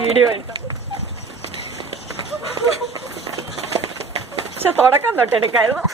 Video പക്ഷെ തുടക്കം തൊട്ടെടുക്കായിരുന്നു.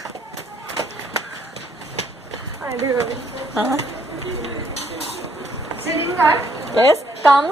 Yes, come.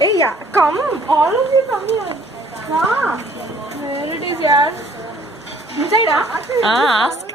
Hey, yeah, come. All of you come here. Where it is, yaar? Inside, Ask.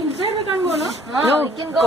Inside we can't go, no? No, we can go.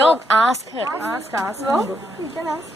No, ask her. Ask. Go. We can ask.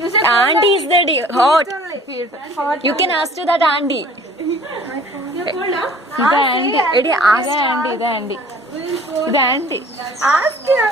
You say Auntie is the hot. hot. You can ask to that auntie. You cold, huh? ഇത് anti എടി ആകെ anti ഇത് anti ഇത് anti Ask her.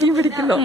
നീ പിടിക്കുന്നു.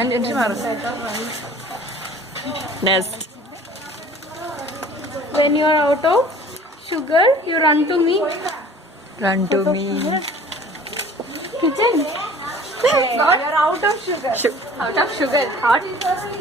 And into Maru. Next. When you are out of sugar, you run to me. Run to me. Kitchen. You are out of sugar. Out of sugar. Hot.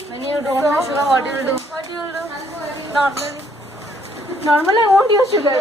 When you don't have sugar, what you will do? What you will do? Normally. Normally, I won't use sugar.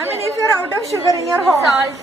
I mean, if you are out of sugar in your home. Salt.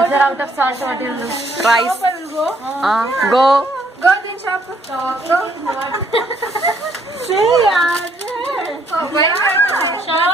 If you are out of salt, what you will do? Rice. I will go. Go. Go then shop. Go. Say yaar. Shop.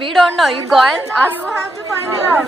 We don't know. You go and ask. You have to find it out.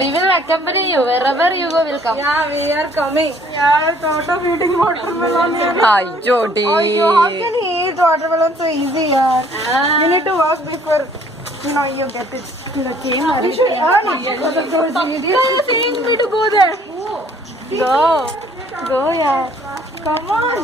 We will accompany you wherever you go. Will come. Yeah, we are coming. Yeah, thought of eating watermelon. അയ്യോ D. How can he eat watermelon so easy, yaar? You need to work before you get it. You should earn it because of those idiots. They are saying me to go there. Go, yaar. Come on,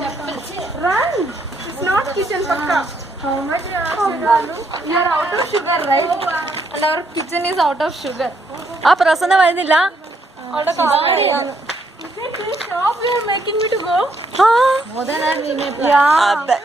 run. It's not kitchen, pakka. How much you are? You are out of sugar, right? And our kitchen is out of sugar. ആ പ്രസന്ന വരുന്നില്ല. Please stop. You are making me to go. More than that, we may plan. അതെ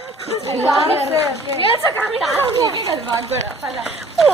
We also coming down.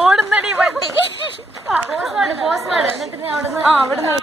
ഓടുന്നടി വണ്ടി. Pause mode. എന്നിട്ട് നീ അവിടുന്ന് അവിടുന്ന്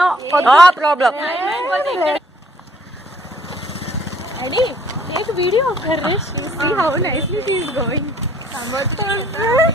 No. Problem. Eddie, take a video of her race. You see how nicely she is going.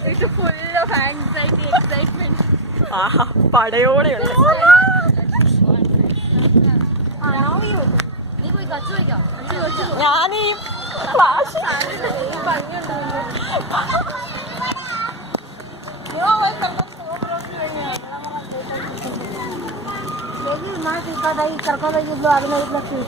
It's full of anxiety, excitement. Aaha പടയോടെയുണ്ട്. Now you. നീ പോയി കച്ചു വയ്ക്കാം. ഞാനീ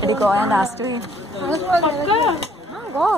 എടി go and ask to him. Go.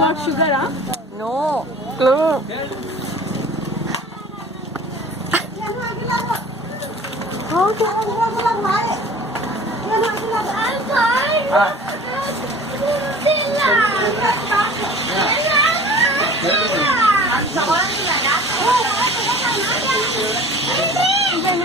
Not sugar, huh? No.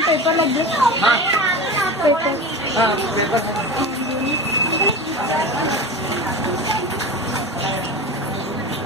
Paper like this. Paper.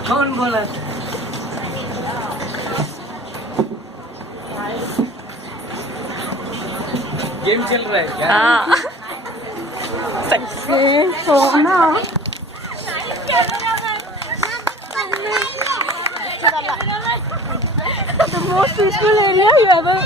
कौन बोला? Game चल रहा है क्या? सोना. The most peaceful area you ever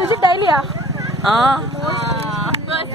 visit daily.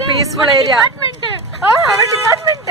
Peaceful area. Oh, our department.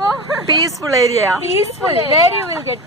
Go. Peaceful area. Peaceful. Where you will get.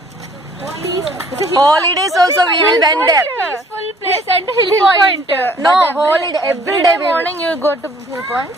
Holidays also we will went there. Peaceful place and hill point. No, holiday every day we will. morning you go to Hill Point.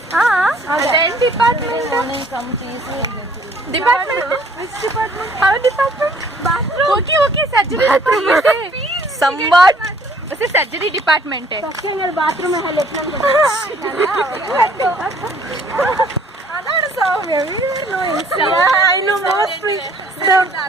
Then department. Morning come peaceful. Department. Which department? Our department. Bathroom. Okay. Surgery department. Somewhat. उसे surgery department है. Bathroom में I know most.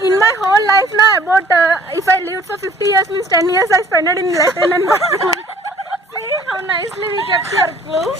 In my whole life, about if I lived for 50 years means 10 years I spent it in Latin and bathroom. See how nicely we kept your clue.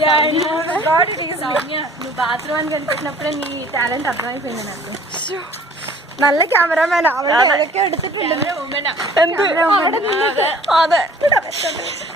Yeah, and you got it easily. నువ్వు bathroom అని కనిపెట్టినప్పుడే నీ talent అర్థమైపోయింది నాకు. നല്ല cameraman അവരൊക്കെ എടുത്തിട്ടുണ്ട്. എന്ത് അതെ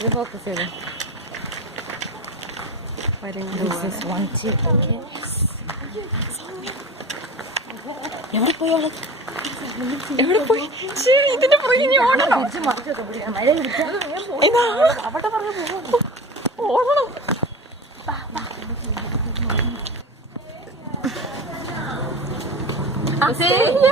ഇത് ഫോക്കസ് ചെയ്തു. This is one chip. എവിടെ പോയി? ഇതിന്റെ പുറകെ ഇനി ഓടണം. അവിടെ പറഞ്ഞു ഓടണം.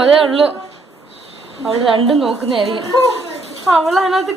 അതേ ഉള്ളു. അവള് രണ്ടും നോക്കുന്നതായിരിക്കും. അവളതിനകത്ത്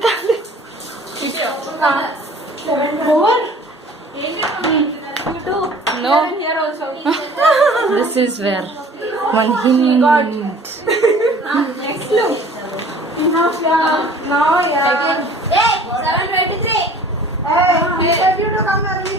No. This is where one hint. next look. Now, yeah. Hey, 7:23. Hey, he said you to come early.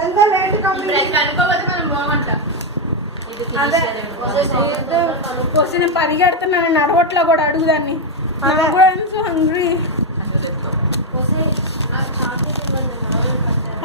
And the late coming. కనుకోకపోతే మనం బాగుంట. అదే క్వశ్చన్ పరిగెడుతున్నాను నడవట్లో కూడా అడుగుదాన్ని. నాకు కూడా so hungry.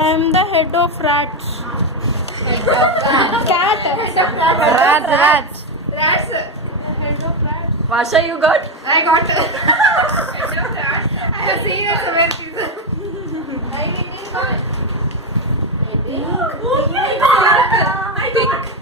I am the head of rats. Cat. Rat. Rats. Vasha, you got? I got. I have seen it somewhere. I didn't find.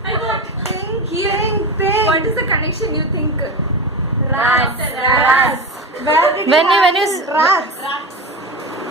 I got. Think. What is the connection you think? Rats. When you Rats.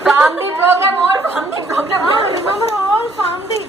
Family program or family program. Remember all family.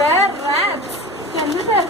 Where rats? Can you tell?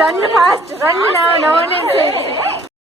Run fast. Run now. No one is saying.